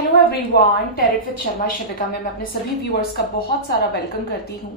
Hello everyone, tarot with Sharma Shivika में मैं अपने सभी व्यूअर्स का बहुत सारा वेलकम करती हूँ।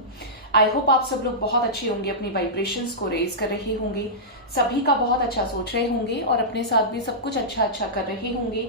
आई होप आप सब लोग बहुत अच्छे होंगे, अपनी वाइब्रेशंस को रेज कर रहे होंगे, सभी का बहुत अच्छा सोच रहे होंगे और अपने साथ भी सब कुछ अच्छा अच्छा कर रहे होंगे,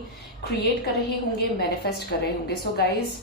क्रिएट कर रहे होंगे, मैनिफेस्ट कर रहे होंगे। So guys,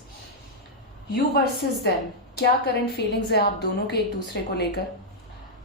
you versus them, क्या करंट फीलिंग्स है आप दोनों के एक दूसरे को लेकर,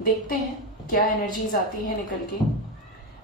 देखते हैं क्या एनर्जीज आती है निकल के।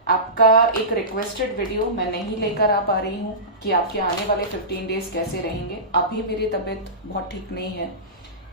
आपका एक रिक्वेस्टेड वीडियो मैं नहीं लेकर आ पा रही हूँ कि आपके आने वाले 15 डेज कैसे रहेंगे। अभी मेरी तबीयत बहुत ठीक नहीं है,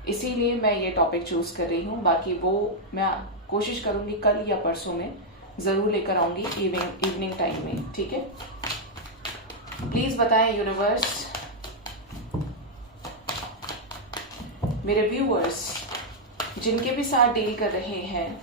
इसीलिए मैं ये टॉपिक चूज कर रही हूँ। बाकी वो मैं कोशिश करूंगी कल या परसों में जरूर लेकर आऊंगी, इवनिंग टाइम में। ठीक है, प्लीज बताएं यूनिवर्स, मेरे व्यूअर्स जिनके भी साथ डील कर रहे हैं,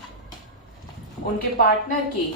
उनके पार्टनर की,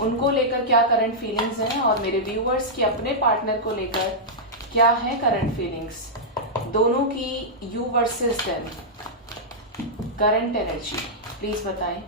उनको लेकर क्या करंट फीलिंग्स हैं और मेरे व्यूअर्स की अपने पार्टनर को लेकर क्या है करंट फीलिंग्स, दोनों की you versus them current energy please बताएं।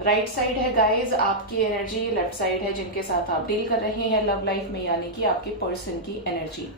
राइट साइड है गाइज आपकी एनर्जी, लेफ्ट साइड है जिनके साथ आप डील कर रहे हैं लव लाइफ में, यानी कि आपके पर्सन की एनर्जी।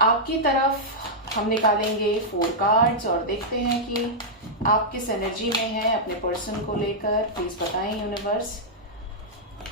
आपकी तरफ हम निकालेंगे 4 कार्ड्स और देखते हैं कि आप किस एनर्जी में हैं अपने पर्सन को लेकर। प्लीज बताएं यूनिवर्स।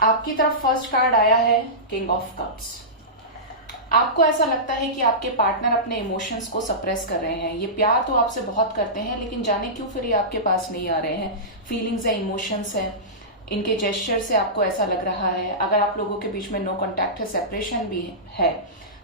आपकी तरफ फर्स्ट कार्ड आया है किंग ऑफ कप्स। आपको ऐसा लगता है कि आपके पार्टनर अपने इमोशंस को सप्रेस कर रहे हैं। ये प्यार तो आपसे बहुत करते हैं, लेकिन जाने क्यों फिर ये आपके पास नहीं आ रहे हैं। फीलिंग्स है, इमोशंस है, इनके जेस्चर से आपको ऐसा लग रहा है। अगर आप लोगों के बीच में नो कॉन्टैक्ट है, सेपरेशन भी है,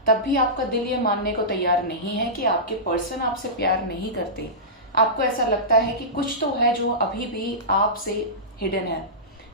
तब भी आपका दिल ये मानने को तैयार नहीं है कि आपके पर्सन आपसे प्यार नहीं करते। आपको ऐसा लगता है कि कुछ तो है जो अभी भी आपसे हिडन है,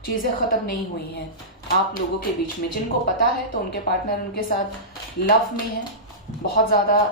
चीजें खत्म नहीं हुई हैं आप लोगों के बीच में। जिनको पता है तो उनके पार्टनर उनके साथ लव में है, बहुत ज्यादा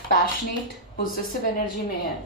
पैशनेट पोजेसिव एनर्जी में है।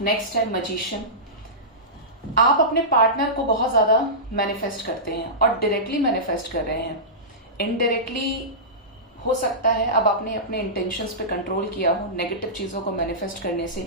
नेक्स्ट है मैजिशियन। आप अपने पार्टनर को बहुत ज्यादा मैनिफेस्ट करते हैं और डायरेक्टली मैनिफेस्ट कर रहे हैं। इनडायरेक्टली हो सकता है अब आपने अपने इंटेंशंस पे कंट्रोल किया हो नेगेटिव चीजों को मैनिफेस्ट करने से,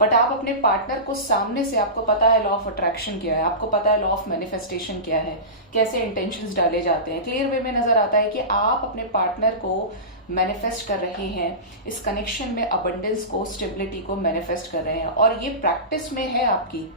बट आप अपने पार्टनर को सामने से, आपको पता है लॉ ऑफ अट्रैक्शन क्या है, आपको पता है लॉ ऑफ मैनिफेस्टेशन क्या है, कैसे इंटेंशंस डाले जाते हैं। क्लियर वे में नजर आता है कि आप अपने पार्टनर को मैनिफेस्ट कर रहे हैं, इस कनेक्शन में अबंडेंस को, स्टेबिलिटी को मैनिफेस्ट कर रहे हैं। और ये प्रैक्टिस में है आपकी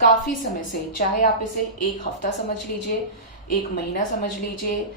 काफी समय से, चाहे आप इसे 1 हफ्ता समझ लीजिए, 1 महीना समझ लीजिए,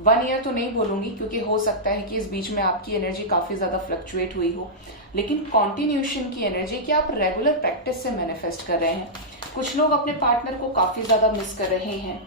1 ईयर तो नहीं बोलूंगी क्योंकि हो सकता है कि इस बीच में आपकी एनर्जी काफी ज्यादा फ्लक्चुएट हुई हो, लेकिन कॉन्टिन्यूएशन की एनर्जी कि आप रेगुलर प्रैक्टिस से मैनिफेस्ट कर रहे हैं। कुछ लोग अपने पार्टनर को काफी ज्यादा मिस कर रहे हैं।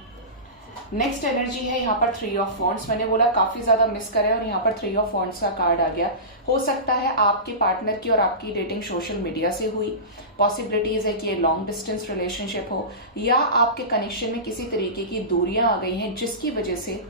नेक्स्ट एनर्जी है यहाँ पर 3 ऑफ वॉन्ड्स। मैंने बोला काफी ज्यादा मिस करे और यहाँ पर 3 ऑफ वॉन्ड्स का कार्ड आ गया। हो सकता है आपके पार्टनर की और आपकी डेटिंग सोशल मीडिया से हुई, पॉसिबिलिटीज है कि ये लॉन्ग डिस्टेंस रिलेशनशिप हो, या आपके कनेक्शन में किसी तरीके की दूरियां आ गई हैं जिसकी वजह से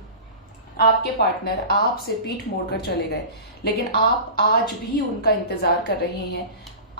आपके पार्टनर आपसे पीठ मोड़कर चले गए, लेकिन आप आज भी उनका इंतजार कर रहे हैं।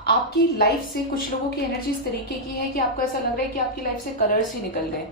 आपकी लाइफ से कुछ लोगों की एनर्जी इस तरीके की है कि आपको ऐसा लग रहा है कि आपकी लाइफ से कलर्स ही निकल गए।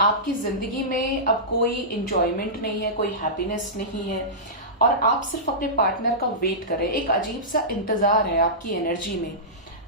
आपकी जिंदगी में अब कोई इंजॉयमेंट नहीं है, कोई हैप्पीनेस नहीं है और आप सिर्फ अपने पार्टनर का वेट कर रहे हैं। एक अजीब सा इंतजार है आपकी एनर्जी में।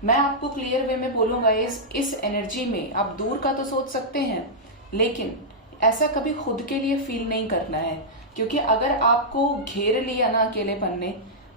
मैं आपको क्लियर वे में बोलूंगा, इस एनर्जी में आप दूर का तो सोच सकते हैं, लेकिन ऐसा कभी खुद के लिए फील नहीं करना है, क्योंकि अगर आपको घेर लिया ना अकेलेपन ने,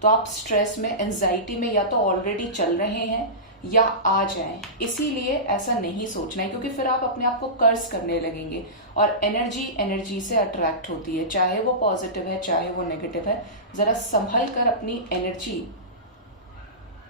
तो आप स्ट्रेस में, एंजाइटी में या तो ऑलरेडी चल रहे हैं या आ जाएं। इसीलिए ऐसा नहीं सोचना है, क्योंकि फिर आप अपने आप को कर्स करने लगेंगे और एनर्जी से अट्रैक्ट होती है, चाहे वो पॉजिटिव है चाहे वो नेगेटिव है। जरा संभल कर अपनी एनर्जी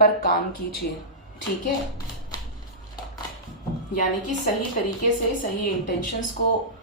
पर काम कीजिए, ठीक है? यानी कि सही तरीके से सही इंटेंशंस को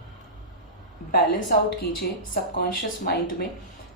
बैलेंस आउट कीजिए सबकॉन्शियस माइंड में,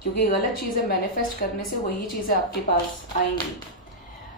क्योंकि गलत चीजें मैनिफेस्ट करने से वही चीजें आपके पास आएंगी।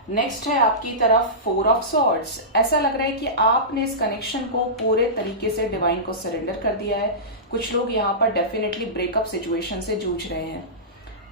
नेक्स्ट है आपकी तरफ 4 ऑफ सॉर्ड्स। ऐसा लग रहा है कि आपने इस कनेक्शन को पूरे तरीके से डिवाइन को सरेंडर कर दिया है। कुछ लोग यहाँ पर डेफिनेटली ब्रेकअप सिचुएशन से जूझ रहे हैं।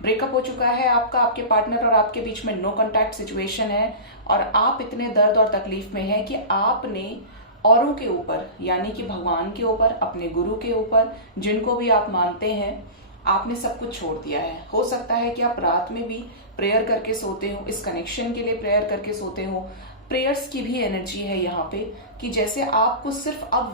ब्रेकअप हो चुका है आपका, आपके पार्टनर और आपके बीच में नो कॉन्टैक्ट सिचुएशन है और आप इतने दर्द और तकलीफ में हैं कि आपने औरों के ऊपर, यानी कि भगवान के ऊपर, अपने गुरु के ऊपर, जिनको भी आप मानते हैं, आपने सब कुछ छोड़ दिया है। हो सकता है कि आप रात में भी प्रेयर करके सोते हो, इस कनेक्शन के लिए प्रेयर करके सोते हो, प्रेयर्स की भी एनर्जी है यहाँ पे, कि जैसे आपको सिर्फ अब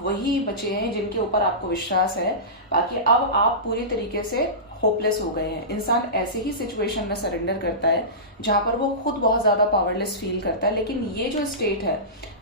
वही बचे हैं जिनके ऊपर आपको विश्वास है, बाकी अब आप पूरी तरीके से होपलेस हो गए हैं। इंसान ऐसे ही सिचुएशन में सरेंडर करता है जहां पर वो खुद बहुत ज्यादा पावरलेस फील करता है, लेकिन ये जो स्टेट है,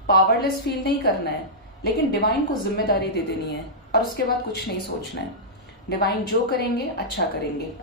पावरलेस फील नहीं करना है, लेकिन डिवाइन को जिम्मेदारी दे देनी है और उसके बाद कुछ नहीं सोचना है। डिवाइन जो करेंगे अच्छा करेंगे,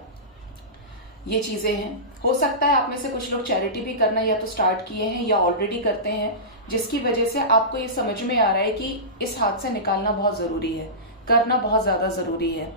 ये चीजें हैं। हो सकता है आप में से कुछ लोग चैरिटी भी करना या तो स्टार्ट किए हैं या ऑलरेडी करते हैं, जिसकी वजह से आपको ये समझ में आ रहा है कि इस हाथ से निकालना बहुत जरूरी है, करना बहुत ज्यादा जरूरी है।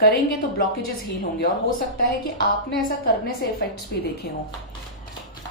करेंगे तो ब्लॉकेजेस हील होंगे, और हो सकता है कि आपने ऐसा करने से इफेक्ट्स भी देखे हों।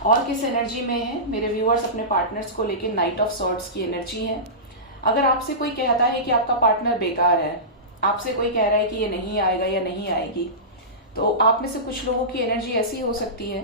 और किस एनर्जी में है मेरे व्यूअर्स? अपने पार्टनर्स को लेके नाइट ऑफ सॉर्ड्स की एनर्जी है। अगर आपसे कोई कहता है कि आपका पार्टनर बेकार है, आपसे कोई कह रहा है कि ये नहीं आएगा या नहीं आएगी, तो आप में से कुछ लोगों की एनर्जी ऐसी हो सकती है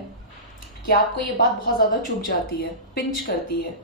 कि आपको ये बात बहुत ज्यादा चुभ जाती है, पिंच करती है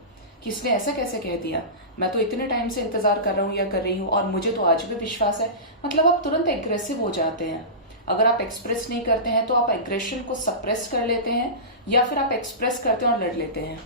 कि इसने ऐसा कैसे कह दिया, मैं तो इतने टाइम से इंतजार कर रहा हूँ या कर रही हूँ और मुझे तो आज भी विश्वास है। मतलब आप तुरंत एग्रेसिव हो जाते हैं। अगर आप एक्सप्रेस नहीं करते हैं तो आप एग्रेशन को सप्रेस कर लेते हैं, या फिर आप एक्सप्रेस करते हैं और लड़ लेते हैं।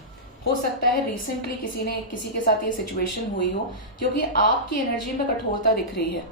हो सकता है रिसेंटली किसी के साथ ये सिचुएशन हुई हो, क्योंकि आपकी एनर्जी में कठोरता दिख रही है,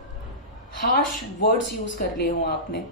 हार्श वर्ड्स यूज कर लिए हो आपने।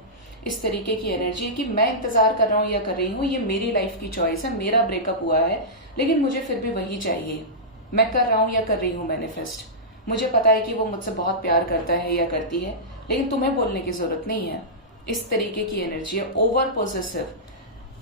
इस तरीके की एनर्जी है कि मैं इंतजार कर रहा हूँ या कर रही हूँ, ये मेरी लाइफ की चॉइस है, मेरा ब्रेकअप हुआ है लेकिन मुझे फिर भी वही चाहिए, मैं कर रहा हूँ या कर रही हूँ मैनिफेस्ट। मुझे पता है कि वो मुझसे बहुत प्यार करता है या करती है, लेकिन तुम्हें बोलने की जरूरत नहीं है। इस तरीके की एनर्जी है, ओवर पोजेसिव,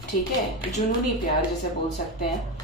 ठीक है, जुनूनी प्यार जिसे बोल सकते हैं।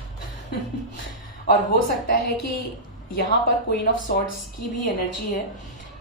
और हो सकता है कि यहाँ पर क्वीन ऑफ सॉर्ड्स की भी एनर्जी है,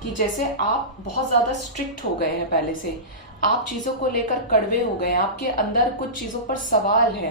कि जैसे आप बहुत ज्यादा स्ट्रिक्ट हो गए हैं पहले से, आप चीजों को लेकर कड़वे हो गए हैं, आपके अंदर कुछ चीजों पर सवाल है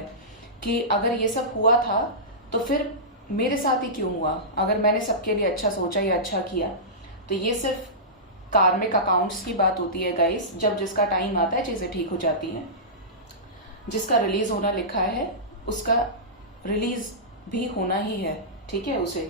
कि अगर ये सब हुआ था तो फिर मेरे साथ ही क्यों हुआ, अगर मैंने सबके लिए अच्छा सोचा या अच्छा किया। तो ये सिर्फ कार्मिक अकाउंट्स की बात होती है गाइस। जब जिसका टाइम आता है चीजें ठीक हो जाती हैं। जिसका रिलीज होना लिखा है उसका रिलीज भी होना ही है, ठीक है। उसे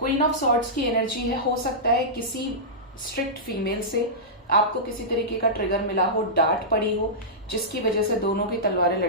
क्वीन ऑफ सॉर्ड्स की एनर्जी है। हो सकता है किसी स्ट्रिक्ट फीमेल से आपको किसी तरीके का ट्रिगर मिला हो, डांट पड़ी हो, जिसकी वजह से दोनों की तलवारें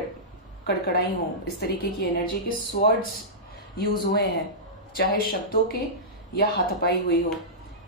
कड़कड़ाई हो। इस तरीके की एनर्जी के स्वर्ड्स यूज हुए हैं, चाहे शब्दों के या हाथापाई हुई हो।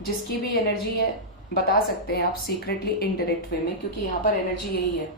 जिसकी भी एनर्जी है बता सकते हैं आप सीक्रेटली इनडायरेक्ट वे में, क्योंकि यहाँ पर एनर्जी यही है।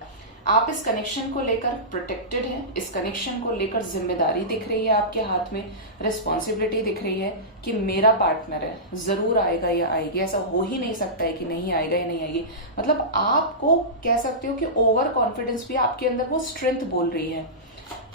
आप इस कनेक्शन को लेकर प्रोटेक्टेड हैं, इस कनेक्शन को लेकर जिम्मेदारी दिख रही है आपके हाथ में, रिस्पॉन्सिबिलिटी दिख रही है कि मेरा पार्टनर है, जरूर आएगा या आएगी, ऐसा हो ही नहीं सकता है कि नहीं आएगा या नहीं आएगी। मतलब आपको कह सकते हो कि ओवर कॉन्फिडेंस भी आपके अंदर वो स्ट्रेंथ बोल रही है।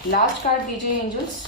लास्ट कार्ड दीजिए एंजल्स,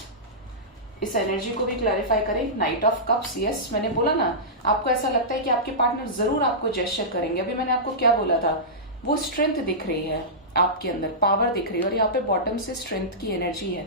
इस एनर्जी को भी क्लैरिफाई करें। नाइट ऑफ कप्स, यस मैंने बोला ना, आपको ऐसा लगता है कि आपके पार्टनर जरूर आपको जेस्चर करेंगे। अभी मैंने आपको क्या बोला था, वो स्ट्रेंथ दिख रही है आपके अंदर, पावर दिख रही है। और यहाँ पे बॉटम से स्ट्रेंथ की एनर्जी है,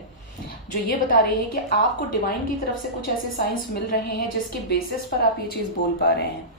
जो ये बता रही है कि आपको डिवाइन की तरफ से कुछ ऐसे साइंस मिल रहे हैं जिसके बेसिस पर आप ये चीज बोल पा रहे हैं।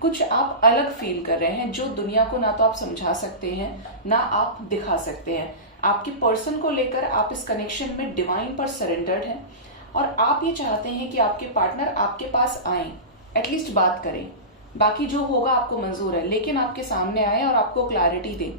कुछ आप अलग फील कर रहे हैं जो दुनिया को ना तो आप समझा सकते हैं ना आप दिखा सकते हैं। आपके पर्सन को लेकर आप इस कनेक्शन में डिवाइन पर सरेंडर्ड हैं, और आप ये चाहते हैं कि आपके पार्टनर आपके पास आए, एटलीस्ट बात करें। बाकी जो होगा आपको मंजूर है, लेकिन आपके सामने आए और आपको क्लैरिटी दें।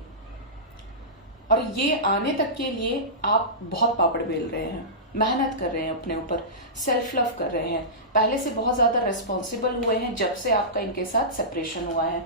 और ये आने तक के लिए आप बहुत पापड़ बेल रहे हैं, मेहनत कर रहे हैं अपने ऊपर, सेल्फ लव कर रहे हैं, पहले से बहुत ज्यादा रिस्पॉन्सिबल हुए हैं जब से आपका इनके साथ सेपरेशन हुआ है।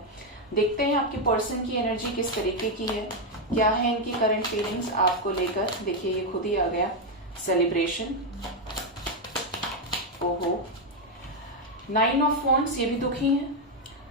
देखते हैं आपके पर्सन की एनर्जी किस तरीके की है, क्या है इनकी करंट फीलिंग्स आपको लेकर। देखिए ये खुद ही आ गया, सेलिब्रेशन, ओहो, 9 ऑफ वॉन्ड्स, ये भी दुखी हैं।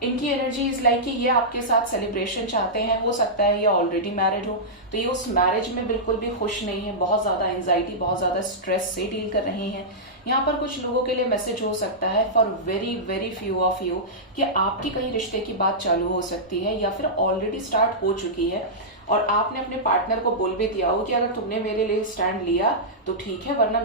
इनकी एनर्जी इज लाइक कि ये आपके साथ सेलिब्रेशन चाहते हैं। हो सकता है ये ऑलरेडी मैरिड हो, तो ये उस मैरिज में बिल्कुल भी खुश नहीं है, बहुत ज्यादा एंजाइटी, बहुत ज्यादा स्ट्रेस से डील कर रहे हैं। यहाँ पर कुछ लोगों के लिए मैसेज हो सकता है for very very few of you कि आपकी कहीं रिश्ते की बात चालू हो सकती है या फिर ऑलरेडी स्टार्ट हो चुकी है, और आपने अपने पार्टनर को बोल भी दिया हो कि अगर तुमने मेरे लिए स्टैंड लिया तो ठीक है, वरना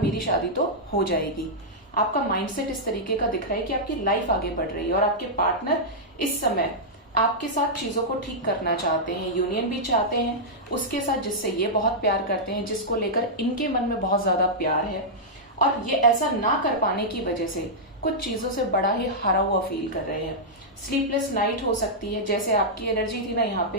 मेरी शादी तो हो जाएगी। आपका माइंडसेट इस तरीके का दिख रहा है कि आपकी लाइफ आगे बढ़ रही है, और आपके पार्टनर इस समय आपके साथ चीजों को ठीक करना चाहते हैं, यूनियन भी चाहते हैं उसके साथ जिससे ये बहुत प्यार करते हैं, जिसको लेकर इनके मन में बहुत ज्यादा प्यार है। और ये ऐसा ना कर पाने की वजह से कुछ चीजों से बड़ा ही हारा हुआ फील कर रहे हैं। स्लीपलेस नाइट हो सकती है। जैसे आपकी एनर्जी थी ना यहाँ पे,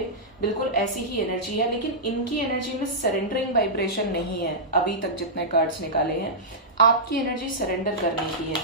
बिल्कुल ऐसी ही एनर्जी है, लेकिन इनकी एनर्जी में सरेंडरिंग वाइब्रेशन नहीं है। अभी तक जितने कार्ड्स निकाले हैं, आपकी एनर्जी सरेंडर करने की है।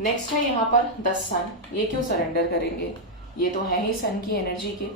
नेक्स्ट है यहाँ पर 10 सन। ये क्यों सरेंडर करेंगे, ये तो है ही सन की एनर्जी के।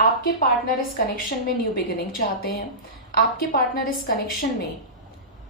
आपके पार्टनर इस कनेक्शन में न्यू बिगिनिंग चाहते हैं। आपके पार्टनर इस कनेक्शन में,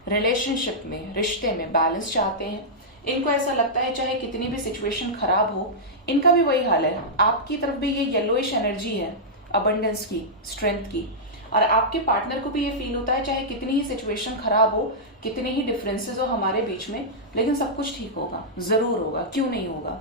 रिलेशनशिप में, रिश्ते में बैलेंस चाहते हैं। इनको ऐसा लगता है चाहे कितनी भी सिचुएशन खराब हो, इनका भी वही हाल है। आपकी तरफ भी ये येलोइश एनर्जी है, अबंडेंस की, स्ट्रेंथ की, और आपके पार्टनर को भी ये फील होता है चाहे कितनी ही सिचुएशन खराब हो, कितने ही डिफरेंसेस हो हमारे बीच में, लेकिन सब कुछ ठीक होगा, जरूर होगा, क्यों नहीं होगा।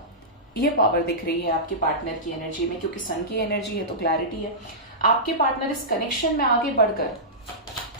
ये पावर दिख रही है आपके पार्टनर की एनर्जी में, क्योंकि सन की एनर्जी है तो क्लैरिटी है। आपके पार्टनर इस कनेक्शन में आगे बढ़कर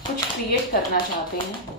कुछ क्रिएट करना चाहते हैं।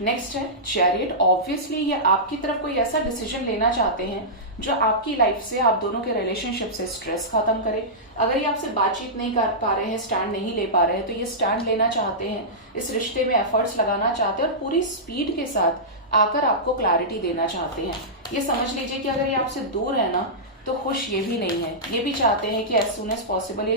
नेक्स्ट है चैरियट। ऑब्वियसली ये आपकी तरफ कोई ऐसा डिसीजन लेना चाहते हैं जो आपकी लाइफ से, आप दोनों के रिलेशनशिप से स्ट्रेस खत्म करे। अगर ये आपसे बातचीत नहीं कर पा रहे हैं, स्टैंड नहीं ले पा रहे हैं, तो ये स्टैंड लेना चाहते हैं, इस रिश्ते में एफर्ट्स लगाना चाहते हैं और पूरी स्पीड के साथ आकर आपको क्लैरिटी देना चाहते हैं। ये समझ लीजिए कि अगर ये आपसे दूर है ना, तो खुश ये भी नहीं है, ये भी चाहते हैं कि एज सुन एज पॉसिबल ये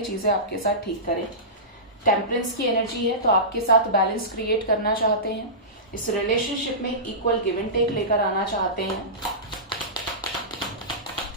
चीजें आपके साथ ठीक करें। टेम्परेंस की एनर्जी है, तो आपके साथ बैलेंस क्रिएट करना चाहते हैं। इस रिलेशनशिप में इक्वल गिव एंड टेक लेकर आना चाहते हैं।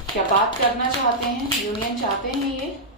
क्या बात करना चाहते हैं, यूनियन चाहते हैं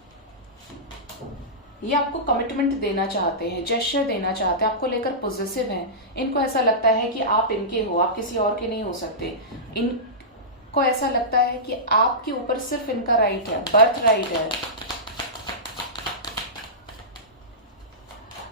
ये आपको कमिटमेंट देना चाहते हैं, जेस्चर देना चाहते हैं, आपको लेकर पॉजिटिव हैं। इनको ऐसा लगता है कि आप इनके हो, आप किसी और के नहीं हो सकते। इनको ऐसा लगता है कि आपके ऊपर सिर्फ इनका राइट है, बर्थ राइट है।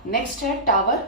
नेक्स्ट है टावर।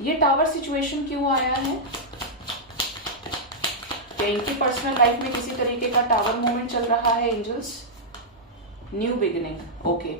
ये टावर सिचुएशन क्यों आया है, क्या इनकी पर्सनल लाइफ में किसी तरीके का टावर मूवमेंट चल रहा है एंजल्स? New beginning, okay.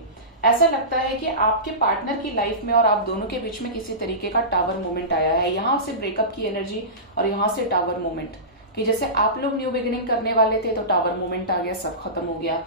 ऐसा लगता है कि आपके पार्टनर की लाइफ में और आप दोनों के बीच में किसी तरीके का टावर मूवमेंट आया है। यहां से ब्रेकअप की एनर्जी और यहां से टावर मूवमेंट, कि जैसे आप लोग न्यू बिगिनिंग करने वाले थे तो टावर मूवमेंट आ गया, सब खत्म हो गया।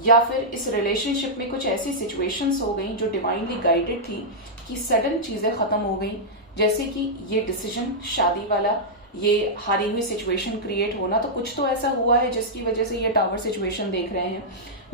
या फिर इस रिलेशनशिप में कुछ ऐसी सिचुएशंस हो गई जो डिवाइनली गाइडेड थी कि सडन चीजें खत्म हो गई, जैसे कि ये डिसीजन शादी वाला, ये हारी हुई सिचुएशन क्रिएट होना, तो कुछ तो ऐसा हुआ है जिसकी वजह से ये टावर सिचुएशन देख रहे हैं।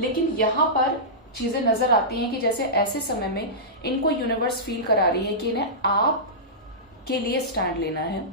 लेकिन यहाँ पर चीजें नजर आती हैं कि जैसे ऐसे समय में इनको यूनिवर्स फील करा रही है कि इन्हें आप के लिए स्टैंड लेना है,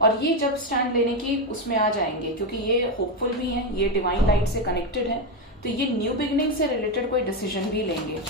और ये जब स्टैंड लेने की उसमें आ जाएंगे, क्योंकि ये होपफुल भी हैं, ये डिवाइन लाइट से कनेक्टेड है, तो ये न्यू बिगिनिंग से रिलेटेड कोई डिसीजन भी लेंगे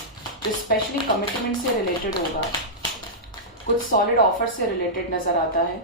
तो स्पेशली कमिटमेंट से रिलेटेड होगा, कुछ सॉलिड ऑफर से रिलेटेड नजर आता है।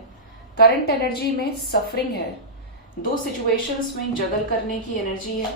करंट एनर्जी में सफरिंग है, दो सिचुएशंस में जगल करने की एनर्जी है।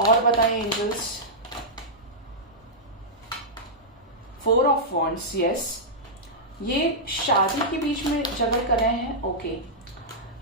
और बताएं एंजल्स। 4 ऑफ वॉन्ड्स, यस, ये शादी के बीच में जगल कर रहे हैं, ओके,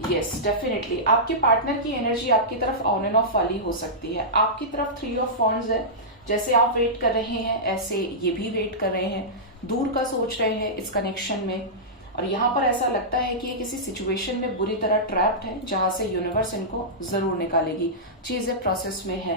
यस डेफिनेटली। आपके पार्टनर की एनर्जी आपकी तरफ ऑन एंड ऑफ वाली हो सकती है। आपकी तरफ 3 ऑफ वॉन्ड्स है, जैसे आप वेट कर रहे हैं ऐसे ये भी वेट कर रहे हैं, दूर का सोच रहे हैं इस कनेक्शन में, और यहाँ पर ऐसा लगता है कि ये किसी सिचुएशन में बुरी तरह ट्रैप्ड है, जहां से यूनिवर्स इनको जरूर निकालेगी। चीजें प्रोसेस में है।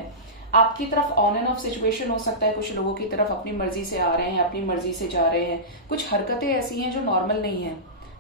आपकी तरफ ऑन एंड ऑफ सिचुएशन हो सकता है, कुछ लोगों की तरफ अपनी मर्जी से आ रहे हैं, अपनी मर्जी से जा रहे हैं। कुछ हरकतें ऐसी हैं जो नॉर्मल नहीं है,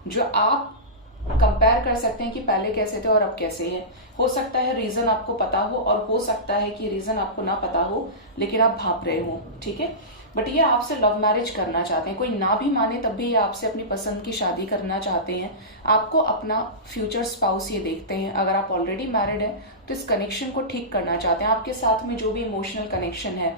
जो आप कंपेयर कर सकते हैं कि पहले कैसे थे और अब कैसे हैं। हो सकता है रीजन आपको पता हो, और हो सकता है कि रीजन आपको ना पता हो, लेकिन आप भाप रहे हो, ठीक है। बट ये आपसे लव मैरिज करना चाहते हैं, कोई ना भी माने तब भी ये आपसे अपनी पसंद की शादी करना चाहते हैं। आपको अपना फ्यूचर स्पाउस ये देखते हैं। अगर आप ऑलरेडी मैरिड है तो इस कनेक्शन को ठीक करना चाहते हैं। आपके साथ में जो भी इमोशनल कनेक्शन है,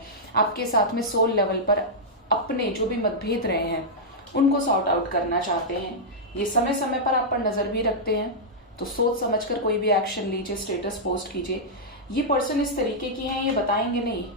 आपके साथ में सोल लेवल पर अपने जो भी मतभेद रहे हैं, उनको सॉर्ट आउट करना चाहते हैं। ये समय समय पर आप पर नजर भी रखते हैं, तो सोच समझकर कोई भी एक्शन लीजिए, स्टेटस पोस्ट कीजिए। ये पर्सन इस तरीके की हैं, ये बताएंगे नहीं,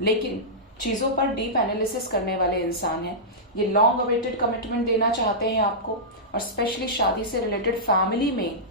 लेकिन चीजों पर डीप एनालिसिस करने वाले इंसान हैं। ये लॉन्ग अवेटेड कमिटमेंट देना चाहते हैं आपको, और स्पेशली शादी से रिलेटेड फैमिली में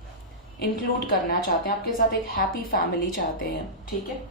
इंक्लूड करना चाहते हैं, आपके साथ एक हैप्पी फैमिली चाहते हैं, ठीक है।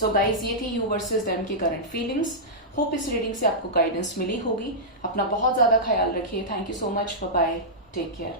सो गाइज, ये थी यू वर्सेस देम की करंट फीलिंग्स। होप इस रीडिंग से आपको गाइडेंस मिली होगी। अपना बहुत ज्यादा ख्याल रखिए। Thank you so much, bye bye, take care.